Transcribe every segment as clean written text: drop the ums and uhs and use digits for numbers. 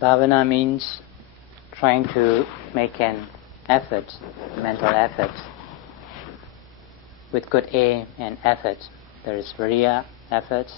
Bhavana means trying to make an effort, mental effort, with good aim and effort. There is viriya, effort,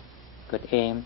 good aim.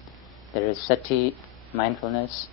There is sati, mindfulness,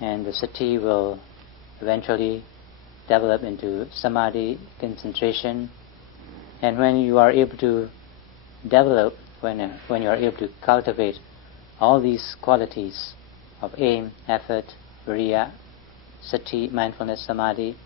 and the sati will eventually develop into samadhi, concentration. And when you are able to develop, when you are able to cultivate all these qualities of aim, effort, viriya, sati, mindfulness, samadhi,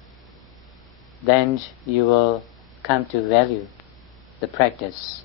then you will come to value the practice,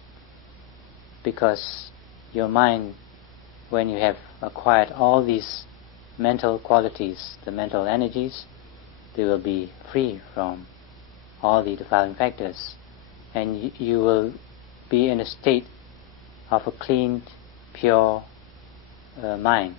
because your mind, when you have acquired all these mental qualities, the mental energies, they will be free from all the defiling factors, and you will be in a state of a clean, pure mind.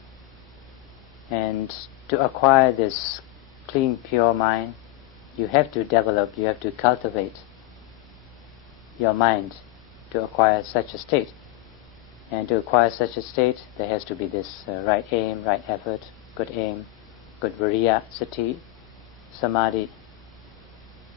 And to acquire this clean, pure mind, you have to develop, you have to cultivate your mind to acquire such a state. And to acquire such a state, there has to be this right aim, right effort, good aim, good viriya, sati, samadhi.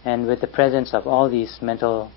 And with the presence of all these mental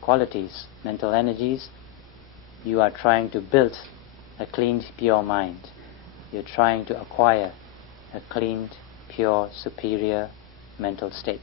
qualities, mental energies, you are trying to build a clean, pure mind. You're trying to acquire a clean, pure, superior mental state.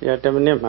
Yeah, the minute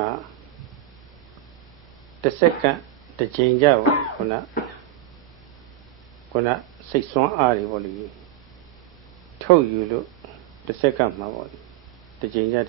the second, the change out, kuna 6 one ari boli. Told you look the second ma boli. The change out,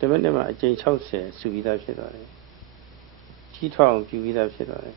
the minute a change house says, Subida Fidore. She told you without Fidore.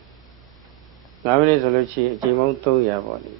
Nowadays, Olochi, Jimon Toya boli.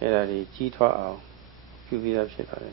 Era the G12, you without Fidore.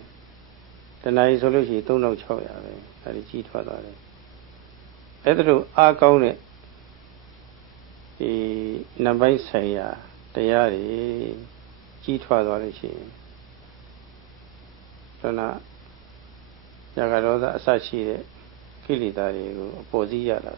The night solution don't know Choya, at the G12. Either I count it. The number say, they are the G12. So now, Yagaroda Sashi, Kilitari, Pozia.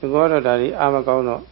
You go to the Amagono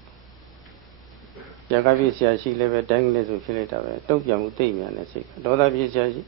Yagavi, she live at Dangles with Filita, don't young Damian, and sick. Doda Pisashi,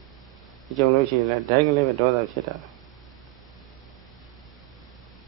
Jonoshi, like Dangle, Doda Fita.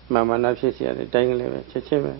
Mamma Napsia, the Dangle, Chechema,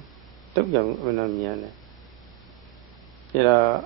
took young Unamiana. There are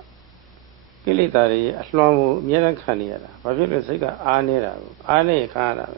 Kilitari, as long as Miran Caniera, but you say Anera, Ane Kana.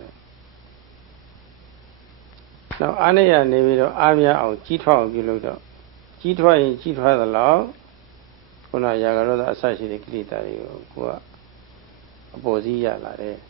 Now, Anea Nevido, Amia, or G12, you look up. G12 the law, Kuna Yagaroda Asashi, the Kilitari, or Bozia, like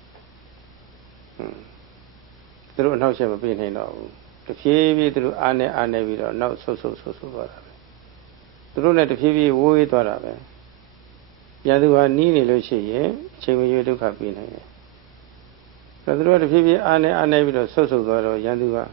through no shame of being in all. The Fivi through Ane Vido, not so. Through let the Fivi woo it or other. Yadua Nini Lucia, Chimmy, you look up in here. But through the Fivi Ane Vido, so Yadua.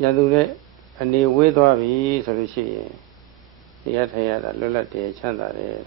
Yadure, a new way to have solution. Yet I had a Lula de Chandare.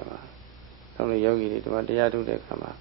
Only Yogi to what they are to the Kama.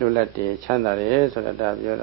Lula de Chandare, so that I have your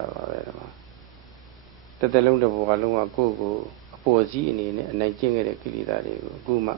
that the Lunda Waluma Gogo, a poesy in a Nigeria Kilidari, Guma,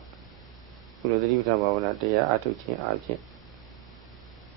who the Rita Wawana, they are Atuchin Argent.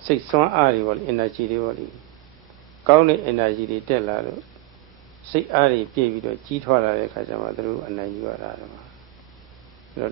6 one arrival in a Gidi. County energy tell say Ari gave it a G12 Kajamadru and you are Adama.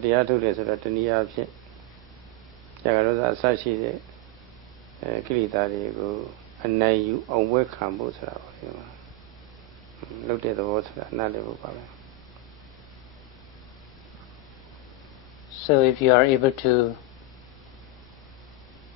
The other days at the near Yagarosa Sashi Kilitari go and now you on work Cambodia. Look at the water, not the So if you are able to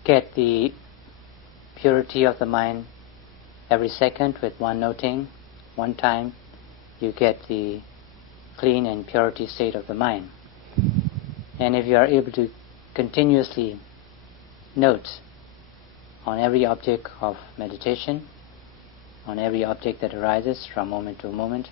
get the purity of the mind every second with one noting, one time, you get the clean and purity state of the mind. And if you are able to continuously note on every object of meditation, on every object that arises from moment to moment,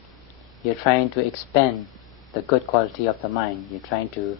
you're trying to expand the good quality of the mind. You're trying to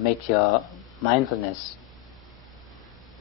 make your mindfulness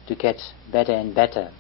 to get better and better.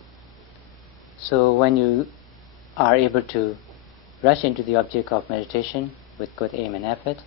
So when you are able to rush into the object of meditation with good aim and effort,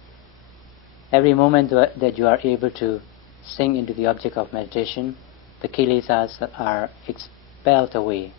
every moment that you are able to sink into the object of meditation, the kilesas are expelled away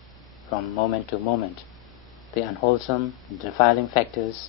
from moment to moment. The unwholesome, defiling factors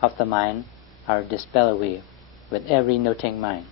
of the mind are dispelled away with every noting mind.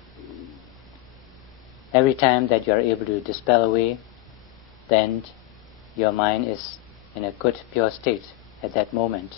Every time that you are able to dispel away, then your mind is in a good, pure state at that moment.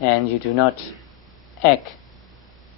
And you do not act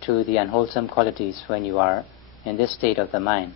to the unwholesome qualities when you are in this state of the mind.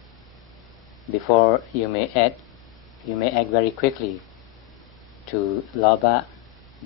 Before you may act very quickly to lobha,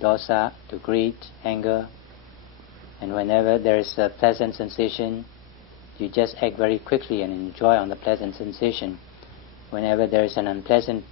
dosa, to greed, anger, and whenever there is a pleasant sensation, you just act very quickly and enjoy on the pleasant sensation. Whenever there is an unpleasant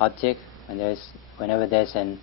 object, whenever there is an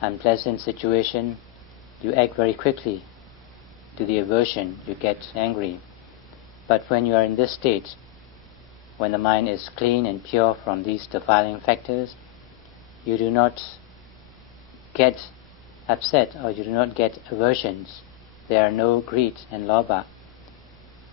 unpleasant situation, you act very quickly to the aversion, you get angry. But when you are in this state, when the mind is clean and pure from these defiling factors, you do not get upset or you do not get aversions. There are no greed and lobha.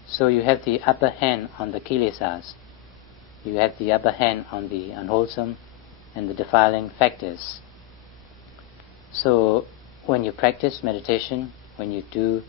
So you have the upper hand on the kilesas. You have the upper hand on the unwholesome and the defiling factors. So when you practice meditation, when you do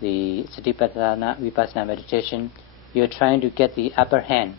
the Satipatthana Vipassana meditation, you're trying to get the upper hand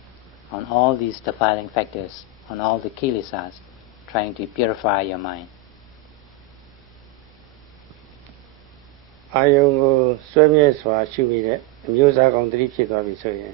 on all these defiling factors, on all the kilesas, trying to purify your mind. အာယုံကိုစွဲမြဲစွာရှုမိတဲ့အမျိုးသားကောင်တတိဖြစ်သွားပြီဆိုရင်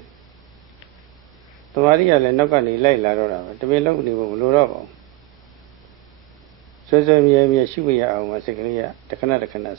တမာရီကလည်းနောက်ကနေလိုက်လာတော့တာပဲတမင်လုံးနေဖို့မလိုတော့ပါဘူးစွဲမြဲရှုမိရအောင်မစိတ်ကလေးကတခဏ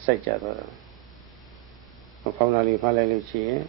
စိုက်ကြသွားတာမဖောင်းတာလေးဖားလိုက်လို့ရှိရင်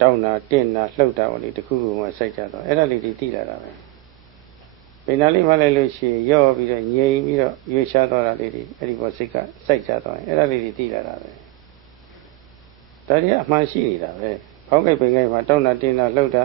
တောင်းတာတင့်တာလှုပ်တာပေါ့လေတခုခုမှစိုက်ကြသွားအဲ့ဒါလေးတွေသိလာတာပဲပိန်နာလေးဖားလိုက်လို့ရှိရင်ရော့ပြီးတော့ငြိမ်ပြီးတော့ရွေ့ရှားသွားတာလေးတွေအဲ့ဒီပေါ်စိတ်ကစိုက်ကြသွားရင်အဲ့ဒါလေးတွေသိလာတာပဲဒါတွေကအမှန်ရှိနေတာပဲဖောင်းကြိုက်ပိန်ကြိုက်မှာတောင်းတာတင့်တာလှုပ်တာ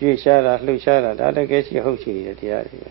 ရွေ့ရှားတာလှုပ်ရှားတာဒါတကယ်ရှိအဟုတ်ရှိနေတဲ့တရားတွေပဲ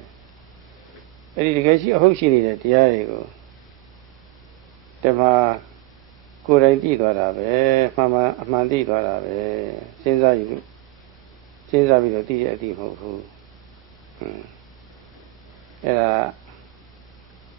အဲ့ဒီတကယ်ရှိအဟုတ်ရှိနေတဲ့တရားတွေကိုတမကိုယ်တိုင်သိသွားတာပဲမှန်အမှန်သိသွားတာပဲစဉ်းစားပြီးတော့သိရအသိမဟုတ်ဘူးအဲ့ဒါ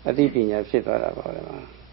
အသိပညာဖြစ်သွားတာပေါ့လေ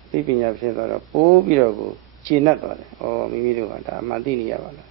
အသိပညာဖြစ်သွားတော့ပိုးပြီးတော့ကိုခြေနှက်သွားတယ်ဩမိမိတို့ကဒါအမှန်သိနေရပါလား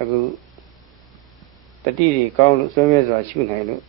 အခုတတိတွေကောင်းလို့ဆွဲမြဲစွာရှုနိုင်လို့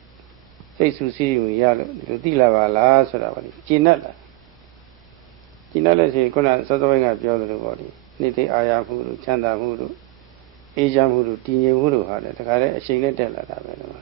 စိတ်ဆူဆီးမှုရလို့ဒီလိုသိလာပါလားဆိုတာပါလေခြေနှက်လာကျင်းတဲ့ဆိုခုနစောစောပိုင်းကပြောသလိုပေါ့ဒီနေ့သိအာရမှုတို့ချမ်းသာမှုတို့အေးချမ်းမှုတို့တည်ငြိမ်မှုတို့ဟာလည်းတခါတည်းအချိန်နဲ့တက်လာတာပဲတော့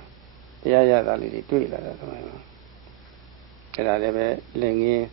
တရားရတာလေးတွေတွေ့လာတာတော့အဲ့ဒါလည်းပဲလင်ငင်း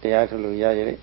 တရားထုတ်လို့ရတဲ့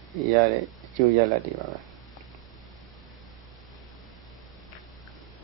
အကျိုးရလဒ်တွေပါပဲ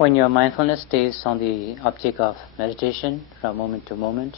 When your mindfulness stays on the object of meditation from moment to moment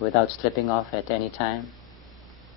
without slipping off at any time,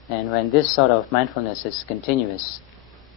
and when this sort of mindfulness is continuous,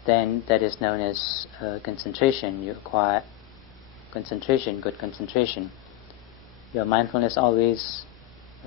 then that is known as concentration. You acquire concentration, good concentration. Your mindfulness always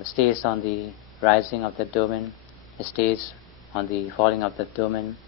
stays on the rising of the abdomen, it stays on the falling of the abdomen,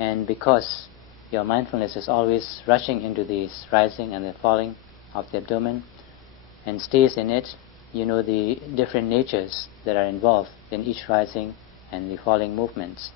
and because your mindfulness is always rushing into this rising and the falling of the abdomen and stays in it, you know the different natures that are involved in each rising and the falling movements.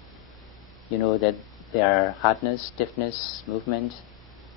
You know that there are hardness, stiffness, movement,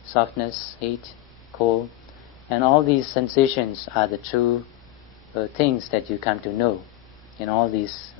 softness, heat, cold, and all these sensations are the true things that you come to know in all these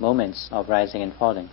moments of rising and falling.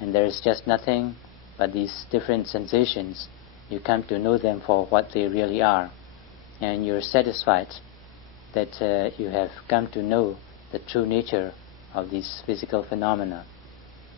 And there is just nothing but these different sensations. You come to know them for what they really are, and you're satisfied that you have come to know the true nature of these physical phenomena.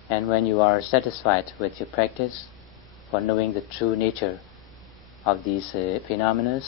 And when you are satisfied with your practice for knowing the true nature of these phenomena,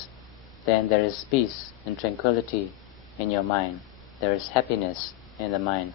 then there is peace and tranquility in your mind. There is happiness in the mind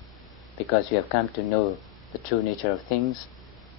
because you have come to know the true nature of things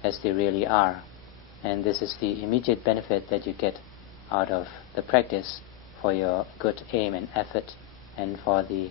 as they really are. And this is the immediate benefit that you get out of the practice for your good aim and effort and for the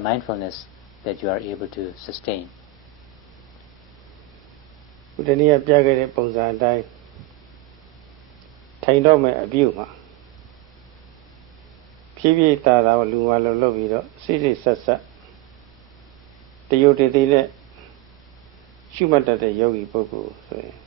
mindfulness that you are able to sustain. ဥ ဒီနေ့ပြခဲ့တဲ့ပုံစံအတိုင်းထိုင်တော့မဲ့အပြုမှာဖြည်းဖြည်းတာတာလူမှလုံလုပ်ပြီးတော့စိစိဆက်ဆက်တယုတ်တည်နဲ့ရှုမှတ်တတ်တဲ့ယောဂီပုဂ္ဂိုလ်ဆိုရင်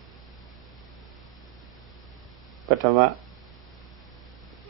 ပထမ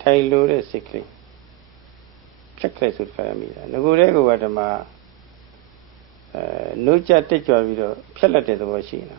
ထိုင်လို့တဲ့စိတ်ကလေးဖြတ်ခဲ့ဆိုကြရမိတာငကိုယ်တဲ့ကဓမ္မနှုတ်ကြတက်ကြွပြီးတော့ဖြတ်လက်တဲ့သဘောရှိနေ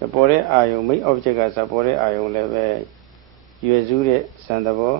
တာပေါ်တဲ့အာယုံမိတ် object ကစားပေါ်တဲ့အာယုံလည်းပဲရွယ်စုတဲ့ဇန်သဘော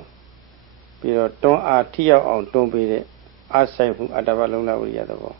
ပြီးတော့တွန်းအားထိရောက်အောင်တွန်းပေးတဲ့အားဆိုင်မှုအတ္တဘလုံးလဝိရိယသဘော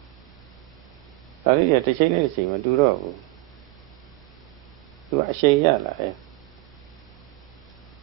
ဒါလေးတွေတစ်ချိန်နဲ့တစ်ချိန်မတူတော့ဘူးသူကအရှိန်ရလာတယ်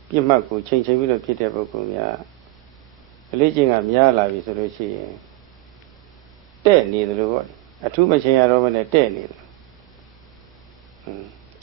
ပြစ်မှတ်ကိုချိန်ပြီးတော့ဖြစ်တဲ့ပုဂ္ဂိုလ်များအလေးချင်းကများလာပြီဆိုလို့ရှိရင်တဲ့နေတယ်လို့ပေါ့အထူးမချိန်ရတော့မနဲ့တဲ့နေတယ်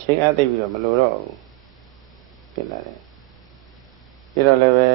ချိန်အားသိပြီးတော့မလိုတော့ဘူးဖြစ်လာတယ်ပြီးတော့လည်းပဲ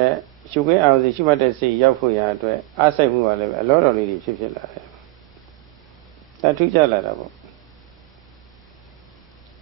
ရှုခွင့်အောင်စီရှုမှတ်တဲ့စိတ်ရောက်ဖို့ရအတွက်အားစိုက်မှုကလည်းပဲအလောတော်လေးတွေဖြစ်လာတယ်ဒါထူးခြားလာတာပေါ့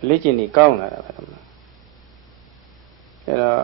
အလေးချင်းကြီးကောင်းလာတာပဲအဲ့တော့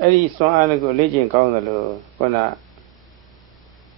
အဲ့ဒီစွမ်းအားကိုအလေးချင်းကောင်းတယ်လို့ခုန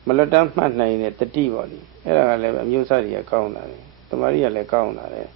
မလွတ်တမ်းမှတ်နိုင်တဲ့တတိပေါ့လေအဲ့ဒါကလည်းအမျိုးအစားတွေကကောင်းလာတယ်တမာရီကလည်းကောင်းလာတယ်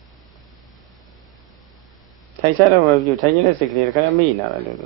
ထိုင်ရှားတော့မပြုထိုင်နေတဲ့စိတ်ကလေးတစ်ခါမိနေတာပဲလို့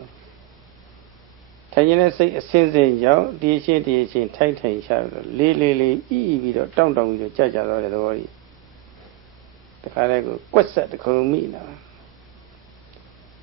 ထိုင်နေတဲ့စိတ်အစင်းစင်းကြောင့်ဒီရှင်းထိုင်ရှားပြီးတော့လေးဤပြီးတော့တောင့်ပြီးတော့ကြာတော့တဲ့သဘောကြီးတခါတည်းကိုကွက်ဆက်တစ်ခုမိနေတာ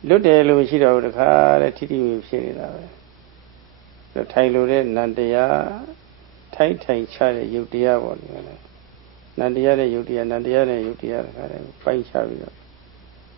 လွတ်တယ်လို့ရှိတော့တခါတည်းထိထိမိဖြစ်နေတာပဲထိုင်လို့တဲ့နန္တရားထိုင်ချတဲ့ယုတ်တရားပေါ့လေနန္တရားနဲ့ယုတ်တရားနန္တရားနဲ့ယုတ်တရားတခါတည်းပိုင်ချပြီးတော့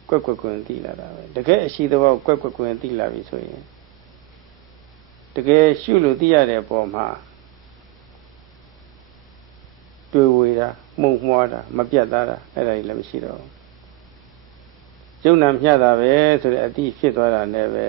ကွက်ကွင်သိလာတာပဲတကယ်အရှိသဘောကွက်ကွင်သိလာပြီဆိုရင်တကယ်ရှုလို့သိရတဲ့အပေါ်မှာတွေ့ဝေတာမှုံမွားတာမပြတ်သားတာအဲ့ဒါကြီးလည်းမရှိတော့ဘူးယုံနာမျှတာပဲဆိုတဲ့အတိဖြစ်သွားတာနဲ့ပဲ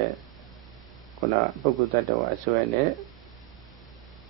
ခုနပုဂ္ဂိုလ်တ attva အစွဲနဲ့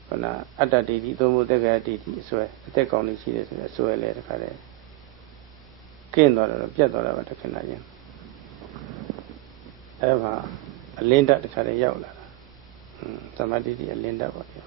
ခုနအတ္တတိတိသုံးဖို့တက္ကရာတိတိအစွဲအသက်ကောင်းနေရှိတယ်ဆိုတဲ့အစွဲလဲတခါတည်းကင်းသွားတော့ပြတ်သွားတာပဲတစ်ခဏချင်းအဲ့မှာအလင်းတက်တခါတည်းရောက်လာတာသမာဓိတိအလင်းတက်ပါပြော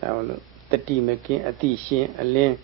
ဒါလို့တတိမကင်းအတိရှင်အလင်း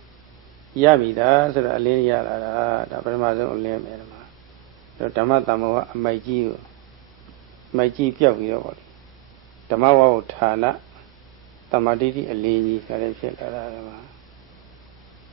ရပြီသားဆိုတော့အလင်းရလာတာဒါပထမဆုံးအလင်းပဲဓမ္မဓမ္မတမ္မောအမိုက်ကြီးကိုမိုက်ကြီးပြောက်ပြီးတော့ပေါ့ဓမ္မဝါဟုဌာနသမာဓိတိအလင်းကြီးဆိုတဲ့ဖြစ်လာတာဓမ္မ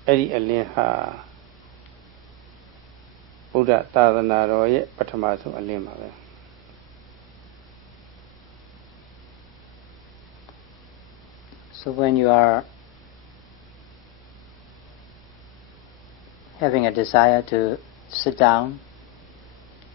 အဲ့ဒီအလင်းဟာဘုရားသာသနာတော်ရဲ့ပထမဆုံးအလင်းပါပဲSo when you are having a desire to sit down,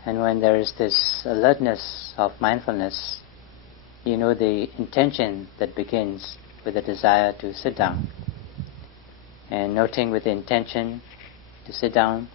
and when there is this alertness of mindfulness, you know the intention that begins with the desire to sit down. And noting with the intention to sit down,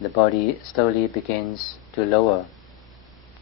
the body slowly begins to lower,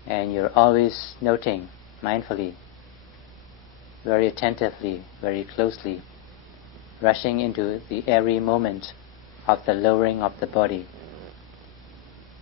and you're always noting mindfully, very attentively, very closely, rushing into every moment of the lowering of the body,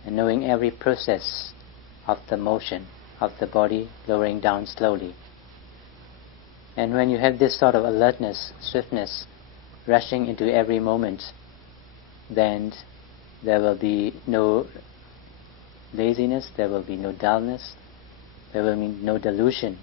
and knowing every process of the motion of the body lowering down slowly. And when you have this sort of alertness, swiftness, rushing into every moment, then there will be no laziness, there will be no dullness, there will be no delusion,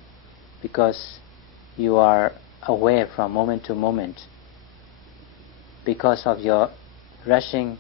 because you are aware from moment to moment. Because of your rushing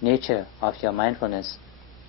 nature of your mindfulness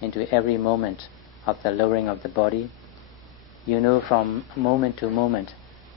into every moment of the lowering of the body, you know from moment to moment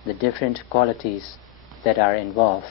the different qualities that are involved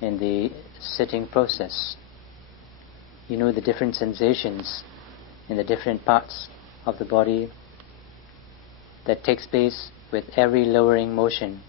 in the sitting process. You know the different sensations in the different parts of the body that takes place with every lowering motion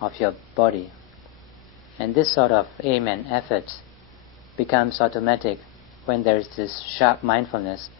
of your body. And this sort of aim and effort becomes automatic when there is this sharp mindfulness.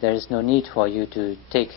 There is no need for you to take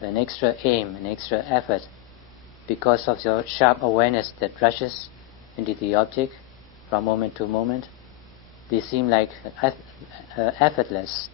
an extra aim, an extra effort, because of your sharp awareness that rushes into the object from moment to moment. they seem like effortless.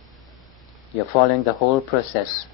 You're following the whole process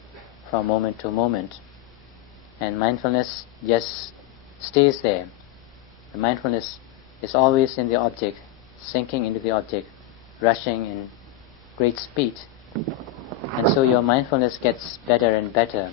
from moment to moment. And mindfulness just stays there. The mindfulness is always in the object, sinking into the object, rushing in great speed. And so your mindfulness gets better and better.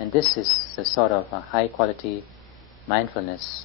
And this is a sort of a high quality mindfulness.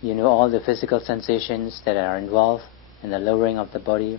You know all the physical sensations that are involved in the lowering of the body.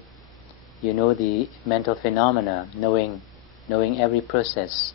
You know the mental phenomena, knowing every process.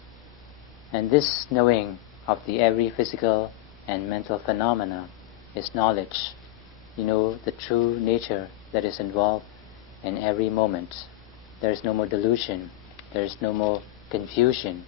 And this knowing of the every physical and mental phenomena is knowledge. You know the true nature that is involved in every moment. There is no more delusion. There is no more confusion.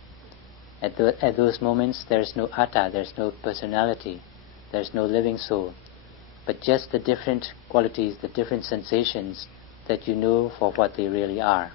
At those moments there is no atta, there is no personality, there is no living soul, but just the different qualities, the different sensations that you know for what they really are.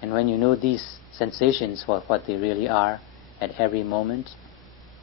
And when you know these sensations for what they really are at every moment,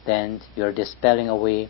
then you're dispelling away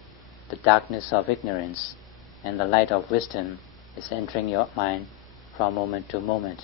the darkness of ignorance, and the light of wisdom is entering your mind from moment to moment.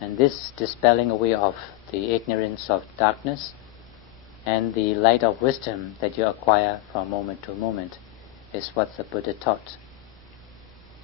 And this dispelling away of the ignorance of darkness and the light of wisdom that you acquire from moment to moment is what the Buddha taught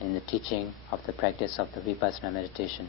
in the teaching of the practice of the Vipassana meditation.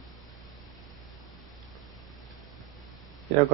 ဒီတော့က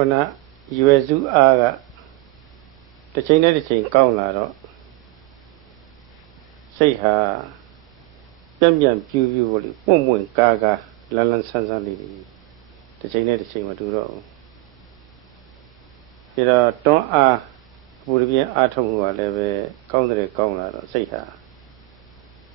ရွယ်စုအားကတစ်ချိန်နဲ့တစ်ချိန်ကောင်းလာတော့စိတ်ဟာပြန့်ပြန့်ပြူးပြူးပေါ့လေပွန့်ပွန့်ကားကားလန်းလန်းဆန်းဆန်းလေးတစ်ချိန်နဲ့တစ်ချိန်မတူတော့ဘူးဒီတော့တွန်းအားပူပြင်းအားထုတ်မှုကလည်းပဲကောင်းတဲ့ကောင်းလာတော့စိတ်ဟာ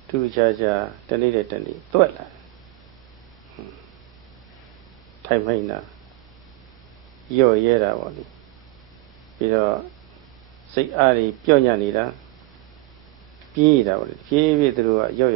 ထူးခြားခြားတနေ့တဲ့တနေ့တွက်လာထိုင်မိန်တာရော့ရဲတာပေါ့လေပြီးတော့စိတ်အားတွေပြော့ညံ့နေတာပြင်းနေတာပေါ့လေဖြည်းဖြည်းသူတို့ကရော့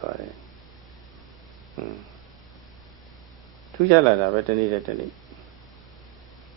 သွားတယ်ထူးခြားလာတာပဲတနေ့တဲ့တနေ့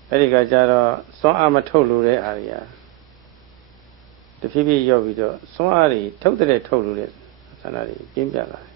အဲ့ဒီကကြတော့စွမ်းအားမထုတ်လို့တဲ့အားတွေဟာတဖြည်းဖြည်းရော့ပြီးတော့စွမ်းအားတွေထုတ်တဲ့ထုတ်လို့တဲ့ဆန္ဒတွေပြင်းပြလာတယ်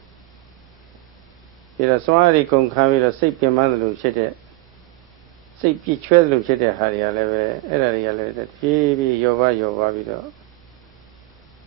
ပြီးတော့စွမ်းအားတွေကုန်ခန်းပြီးတော့စိတ်ပင်ပန်းသလိုဖြစ်တဲ့စိတ်ပြည့်ချွဲသလိုဖြစ်တဲ့ဟာတွေကလည်းပဲအဲ့ဒါတွေကလည်းတဖြည်းဖြည်းရောပါပြီးတော့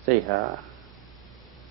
စိတ်ဟာ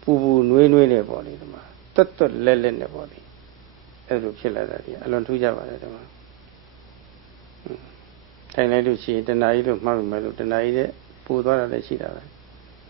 ပူနွေးနဲ့ပေါ့လေဒီမှာတွတ်လက်နဲ့ပေါ့လေအဲ့လိုဖြစ်လာတာဒီအလွန်ထူးကြပါတယ်ဒီမှာထိုင်လိုက်လို့ရှိရင်တဏှာကြီးလို့မှတ်မယ်လို့တဏှာကြီးတဲ့ပူသွားတာလည်းရှိတာပဲ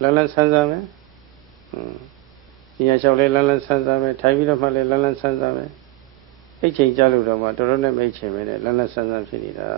လန်းလန်းဆန်းဆန်းပဲဉာဏ်လျှောက်လဲလန်းလန်းဆန်းဆန်းပဲထိုင်ပြီးတော့မှလည်းလန်းလန်းဆန်းဆန်းပဲအိတ်ချိန်ကြလို့တော့မှတော်တော်နဲ့မိတ်ချိန်ပဲနဲ့လန်းလန်းဆန်းဆန်းဖြစ်နေတာ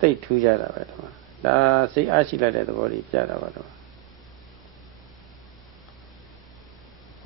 သိထူးကြတာပဲဒီမှာဒါစိတ်အားရှိလိုက်တဲ့သဘောကြီးပြတာပါတော့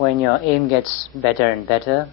When your aim gets better and better,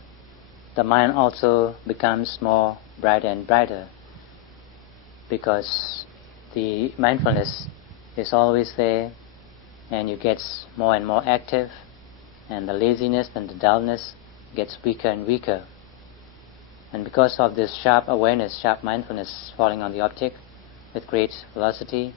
the mind also becomes more brighter and brighter, because the mindfulness is always there, and you get more and more active, and the laziness and the dullness gets weaker and weaker. And because of this sharp awareness, sharp mindfulness falling on the object with great velocity,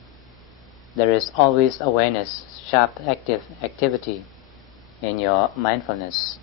there is always awareness, sharp activity in your mindfulness.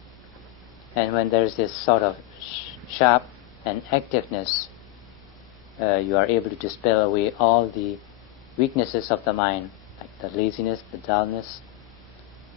And when there is this sort of sharp and activeness, you are able to dispel away all the weaknesses of the mind, like the laziness, the dullness,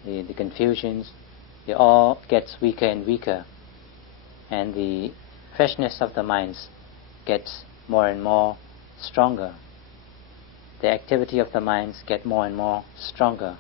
the confusions. It all gets weaker and weaker, and the freshness of the minds gets more and more stronger. The activity of the minds get more and more stronger.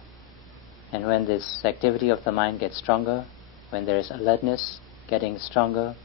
And when this activity of the mind gets stronger, when there is alertness getting stronger,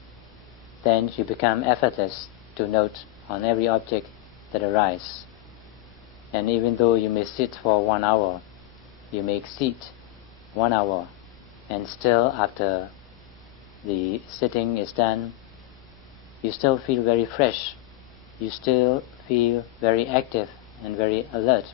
then you become effortless to note on every object that arises. And even though you may sit for 1 hour, you may exceed 1 hour, and still after the sitting is done, you still feel very fresh, you still feel very active and very alert,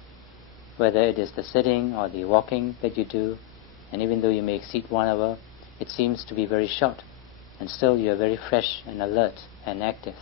whether it is the sitting or the walking that you do. And even though you may exceed 1 hour, it seems to be very short, and still you are very fresh and alert and active.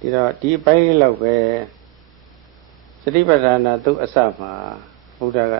ဒီတော့ဒီပိုင်းလောက်ပဲစတိပဋ္ဌာနာသုအစမှာဘုရားက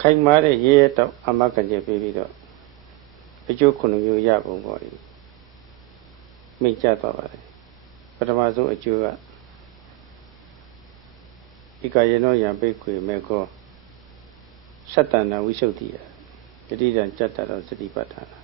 ခိုင်မာတဲ့ရဲရဲတောက်အာမခံချက်ပေးပြီးတော့အကျိုးခုနှစ်မျိုးရပုံပေါ်တယ်မိတ်ကြတော့ပါတယ်ပထမဆုံးအကျိုးကဒီကာယေနောယံပိတ်ခွေမေခောသတ္တနာဝိသုဒ္ဓိယတတိတံကြတ္တရောစတိပဋ္ဌာနာ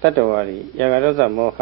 တတ္တဝါတွေယာဂရောသမောဟ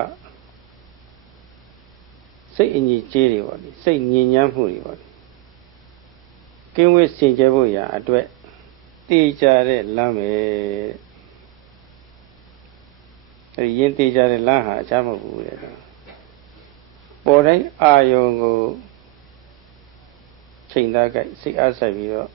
စိတ်အညီကျေးတွေပေါ့လေစိတ်ညဉ့်ညမ်းမှုတွေပေါ့လေကင်းဝေးစင်ကြယ်ဖို့ရာအတွက်တည်ကြတဲ့လမ်းပဲအဲဒီရင်တည်ကြတဲ့လမ်းဟာအချမ်းမဟုတ်ဘူးတဲ့ပေါ်တိုင်းအာယုံကိုချိန်သားကြိုက်စိတ်အားဆိုင်ပြီးတော့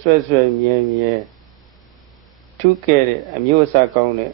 ဆွဲဆွဲမြဲမြဲထူးကဲတဲ့အမျိုးအစားကောင်းတဲ့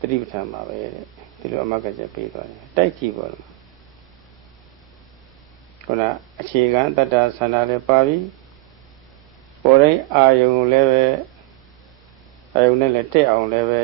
တတိပဋ္ဌာန်ပါပဲတဲ့ဒီလိုအမကချက်ပေးသွားတယ်တိုက်ကြည့်ပါတော့ခုနအခြေခံတတ္တဆန္ဒလည်းပါပြီပေါ်တိုင်းအာယုံလည်းပဲအာယုံနဲ့လည်းတက်အောင်လည်းပဲ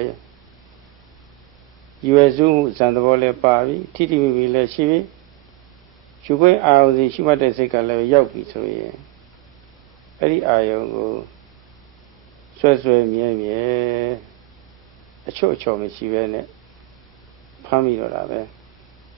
ရွယ်စုမှုဇန်သဘောလည်းပါပြီထိတိမိမိလည်းရှိပြီရှုခွင့်အာယုံစီရှိမှတ်တဲ့စိတ်ကလည်းရောက်ပြီဆိုရင်အဲ့ဒီအာယုံကိုဆွဲဆွဲမြဲမြဲအချွတ်အချော်မရှိပဲနဲ့ဖမ်းမိတော့တာပဲ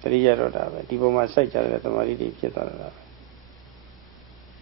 တတိယတော့တာပဲဒီပုံမှာစိုက်ကြတဲ့သမာဓိတွေဖြစ်သွားတာပဲ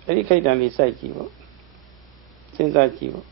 အဲ့ဒီခိတ္တန်လေးစိုက်ကြည့်ပေါ့စဉ်းစားကြည့်ပေါ့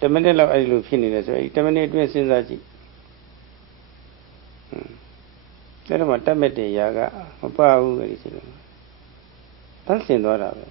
10မိနစ်လောက်အဲ့ဒီလိုဖြစ်နေတယ်ဆိုရင်10မိနစ်အတွင်းစဉ်းစားကြည့်အဲ့တော့မှတတ်မဲ့တဲ့ຢာကမပါဘူးအဲ့ဒီဆိုတော့သတ်ဆင်သွားတာပဲ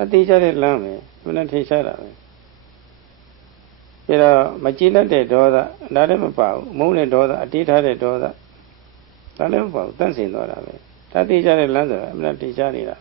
အသေးချတဲ့လမ်းပဲမနဲ့ထိရှားတာပဲဒါတော့မကြည်လက်တဲ့ဒေါသဒါလည်းမပါဘူးမုန်းတဲ့ဒေါသအတေးထားတဲ့ဒေါသဒါလည်းမပါဘူးသတ်ဆင်သွားတာပဲဒါသေးချတဲ့လမ်းဆိုတာအမှန်တရားနေတာ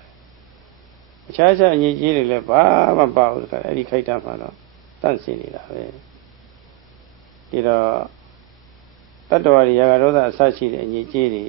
အခြားခြားအငြိကြီးတွေလည်းဘာမှမပါဘူးခါအဲ့ဒီခိုက်တာမှတော့သတ်ဆင်နေတာပဲဒါတော့တတ္တဝါတွေရာဂဒေါသအစရှိတဲ့အငြိကြီးတွေ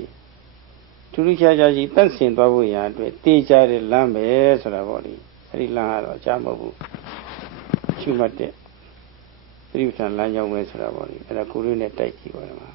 ထူးထူးခြားခြားကြီးသတ်ဆင်သွားဖို့ရာအတွက်တေးကြတဲ့လမ်းပဲဆိုတာပေါ့လေအဲ့ဒီလမ်းကတော့အချမ်းမဟုတ်ဘူးရှုမှတ်တဲ့သတိပဋ္ဌာန်လမ်းကြောင်းပဲဆိုတာပေါ့လေအဲ့ဒါကိုယ်လေးနဲ့တိုက်ကြည့်ပါတော့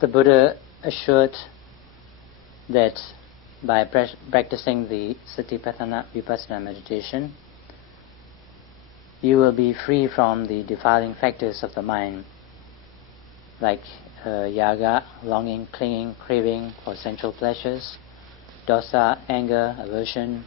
The Buddha assured that by practicing the Satipatthana Vipassana meditation, you will be free from the defiling factors of the mind, like yaga, longing, clinging, craving for sensual pleasures, dosa, anger, aversion,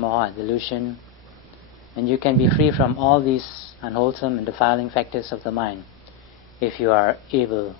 moha, delusion, and you can be free from all these unwholesome and defiling factors of the mind if you are able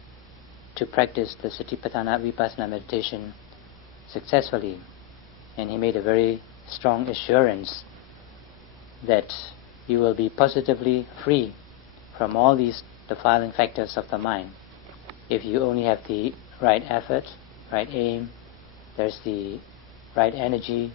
to practice the Satipatthana Vipassana meditation successfully. And he made a very strong assurance that you will be positively free from all these defiling factors of the mind. If you only have the right effort, right aim, there's the right energy,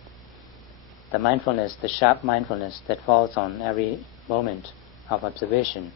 the mindfulness, the sharp mindfulness that falls on every moment of observation,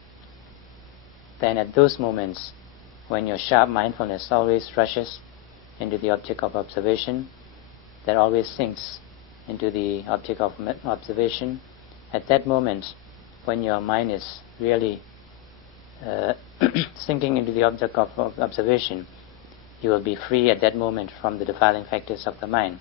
then at those moments when your sharp mindfulness always rushes into the object of observation, that always sinks into the object of observation, at that moment when your mind is really sinking into the object of observation, you will be free at that moment from the defiling factors of the mind.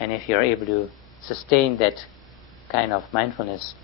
And if you are able to sustain that kind of mindfulness,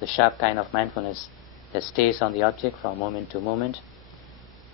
the sharp kind of mindfulness that stays on the object from moment to moment,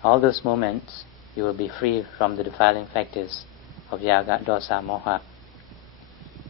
all those moments you will be free from the defiling factors of yaga, dosa, moha,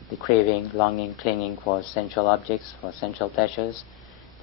the craving, longing, clinging for sensual objects, for sensual pleasures,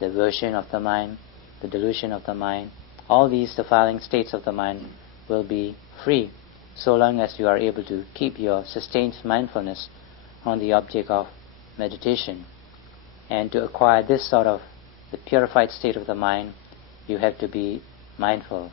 the aversion of the mind, the delusion of the mind. All these defiling states of the mind will be free so long as you are able to keep your sustained mindfulness on the object of meditation. And to acquire this sort of the purified state of the mind, you have to be mindful,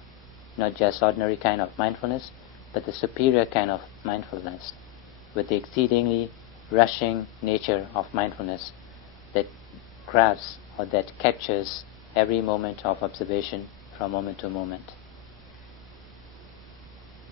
not just ordinary kind of mindfulness, but the superior kind of mindfulness, with the exceedingly rushing nature of mindfulness that grabs or that captures every moment of observation from moment to moment.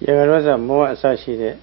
ယေဂရောဇမောဟအစရှိတဲ့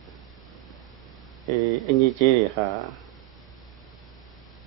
အငြိကြီးတွေဟာ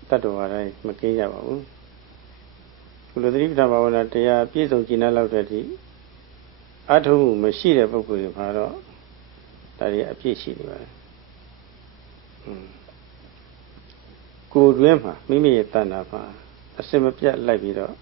တတ္တဝါတိုင်းမကင်းကြပါဘူးဘုလိုသတိပဋ္ဌာန်ဘာဝနာတရားပြည့်စုံကျင့်တဲ့လောက်တဲ့အထိအထုံးမှုမရှိတဲ့ပုဂ္ဂိုလ်တွေမှာတော့ဒါတွေအပြည့်ရှိနေပါတယ် ကိုယ်တွင်မှာမိမိရဲ့တဏ္ဍာမှာအစင်မပြတ်လိုက်ပြီးတော့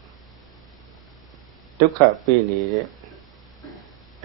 ဒုက္ခပေးနေတဲ့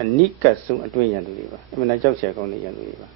အနိကဆုံးအတွင်းရန်သူတွေပါအမှန်ကြောက်เสียကောင်းတဲ့ရန်သူတွေပါ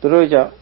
သူတို့ကြောင့်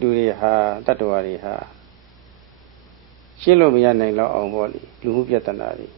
လူတွေဟာတတ္တဝါတွေဟာရှင်းလို့မရနိုင်တော့အောင်ပေါ့လေလူမှုပြဿနာတွေ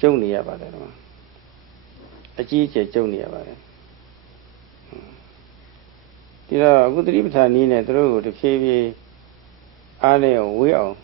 ကျုံနေရပါတယ်တော့အကြီးအကျယ်ကျုံနေရပါတယ်ဒီတော့အခုသတိပဋ္ဌာန်နည်းနဲ့သူတို့ကိုတစ်ဖြည်းဖြည်းအားနဲ့ဝေးအောင်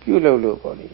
ပြုလုပ်လို့ပေါ့လေ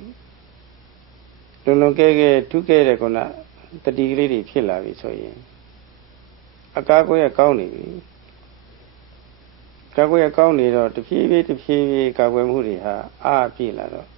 လုံလုံကဲကဲထုခဲတဲ့ကောတတိကလေးတွေဖြစ်လာပြီဆိုရင်အကားကိုရကောင်းနေပြီကာကွယ်ကောင်းနေတော့တဖြည်းဖြည်းကာကွယ်မှုတွေဟာအားပြည့်လာတော့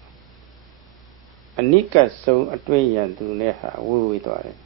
အနိကဆုံးအတွင်းရန်သူနဲ့ဟာဝေးသွားတယ်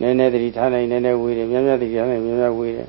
နည်းနည်းသတိထားနိုင်နည်းနည်းဝေးတယ်များများသတိထားနိုင်များများဝေးတယ်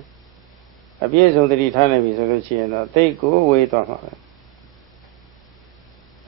အပြည့်စုံသတိထားနိုင်ပြီဆိုလို့ရှိရင်တော့သိကိုဝေးသွားမှာပဲ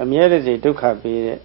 အမြဲတစေဒုက္ခပေးတဲ့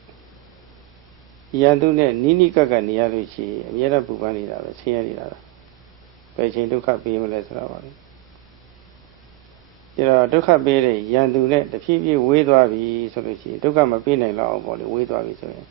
ရန်သူနဲ့နိနိကကနေရလို့ရှိရင်အမြဲတမ်းပူပန်နေတာပဲဆင်းရဲနေတာပဲဘယ်ချိန်ဒုက္ခပေးမလဲဆိုတော့ပါလေဒါတော့ဒုက္ခပေးတဲ့ရန်သူနဲ့တဖြည်းဖြည်းဝေးသွားပြီဆိုလို့ရှိရင်ဒုက္ခမပေးနိုင်တော့အောင်ပေါ့လေဝေးသွားပြီဆိုရင်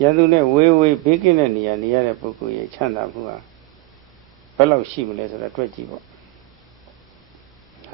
ရန်သူနဲ့ဝေးဘေးကင်းတဲ့နေရာနေရတဲ့ပုဂ္ဂိုလ်ရဲ့ချမ်းသာမှုဟာဘယ်လောက်ရှိမလဲဆိုတာတွေ့ကြည့်ပေါ့ဟု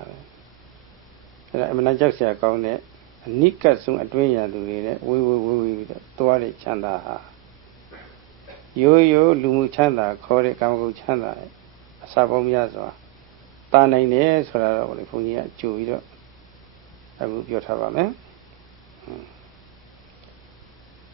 တ်တယ်အဲ့ဒါအမှန်ကြောက်စရာကောင်းတဲ့အနိကဆုံးအတွင်းရန်သူတွေနဲ့ဝေးပြီးတော့သွားတဲ့ချမ်းသာဟာရိုးလူမှုချမ်းသာခေါ်တဲ့ကာမဂုဏ်ချမ်းသာအစာပေါင်းများစွာတာနိုင်တယ်ဆိုတာတော့ဘုန်းကြီးကကြိုပြီးတော့အခုပြောထားပါမယ်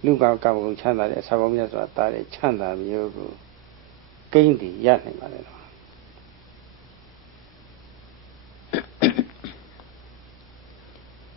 လူကကာမဂုဏ်ချမ်းသာတဲ့အစာပေါင်းများစွာတာတဲ့ချမ်းသာမျိုးကိုကိန်းတည်ရနိုင်ပါလေတော့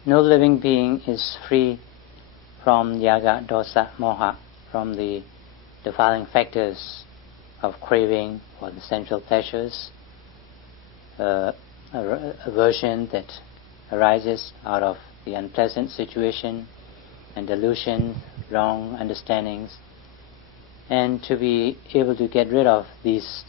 No living being is free from yaga, dosa, moha, from the defiling factors of craving for the sensual pleasures, aversion that arises out of the unpleasant situation and delusion, wrong understandings, and to be able to get rid of these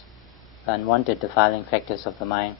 unwanted defiling factors of the mind,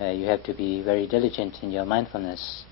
you have to be very diligent in your mindfulness.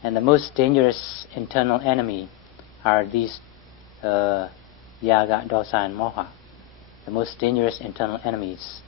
And the most dangerous internal enemy are these yaga, dosa and moha. The most dangerous internal enemies,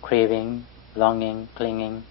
craving, longing, clinging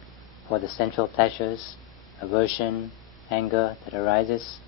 for the sensual pleasures, aversion, anger that arises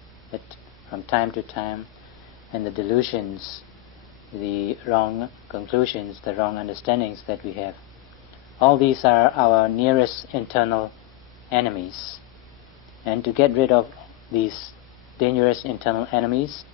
from time to time, and the delusions, the wrong conclusions, the wrong understandings that we have. All these are our nearest internal enemies. And to get rid of these dangerous internal enemies,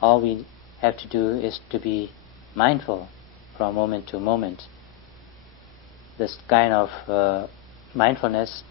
all we have to do is to be mindful from moment to moment. This kind of mindfulness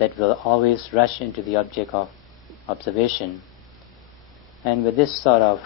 that will always rush into the object of observation. And with this sort of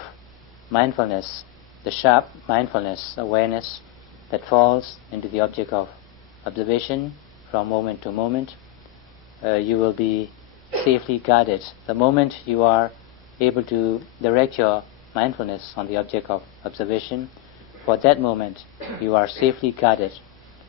mindfulness, the sharp mindfulness, awareness that falls into the object of observation from moment to moment, you will be safely guarded. The moment you are able to direct your mindfulness on the object of observation, for that moment you are safely guarded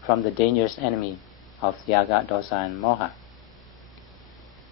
from the dangerous enemy of yaga, dosa and moha.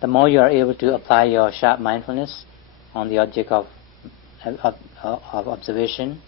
The more you are able to apply your sharp mindfulness on the object of observation,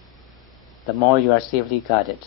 the more you are safely guarded.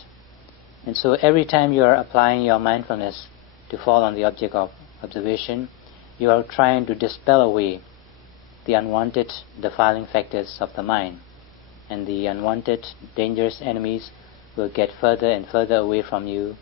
And so every time you are applying your mindfulness to fall on the object of observation, you are trying to dispel away the unwanted defiling factors of the mind, and the unwanted dangerous enemies will get further and further away from you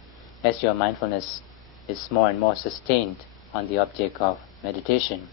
as your mindfulness is more and more sustained on the object of meditation.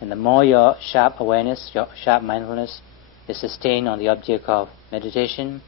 And the more your sharp awareness, your sharp mindfulness is sustained on the object of meditation,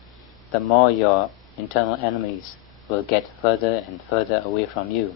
the more your internal enemies will get further and further away from you.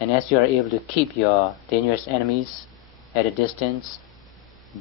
And as you are able to keep your dangerous enemies at a distance,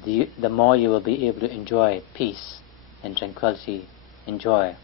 the more you will be able to enjoy peace and tranquility and joy.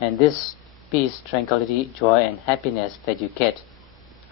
And this peace, tranquility, joy and happiness that you get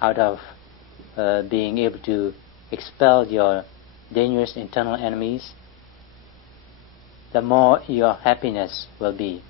out of being able to expel your dangerous internal enemies, the more your happiness will be.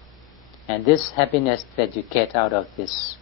And this happiness that you get out of this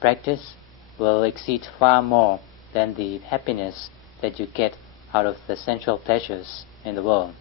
practice will exceed far more than the happiness that you get out of the sensual pleasures in the world.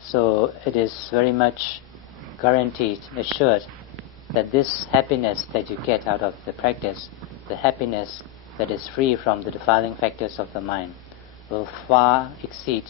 So it is very much guaranteed, assured, that this happiness that you get out of the practice, the happiness that is free from the defiling factors of the mind, will far exceed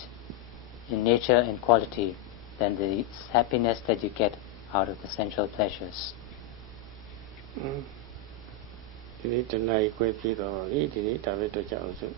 in nature and quality than the happiness that you get out of the sensual pleasures. ဒီနေ့တနားကိုပြည့်တော့ဒီနေ့ဒါပဲတော့ကြအောင်စို့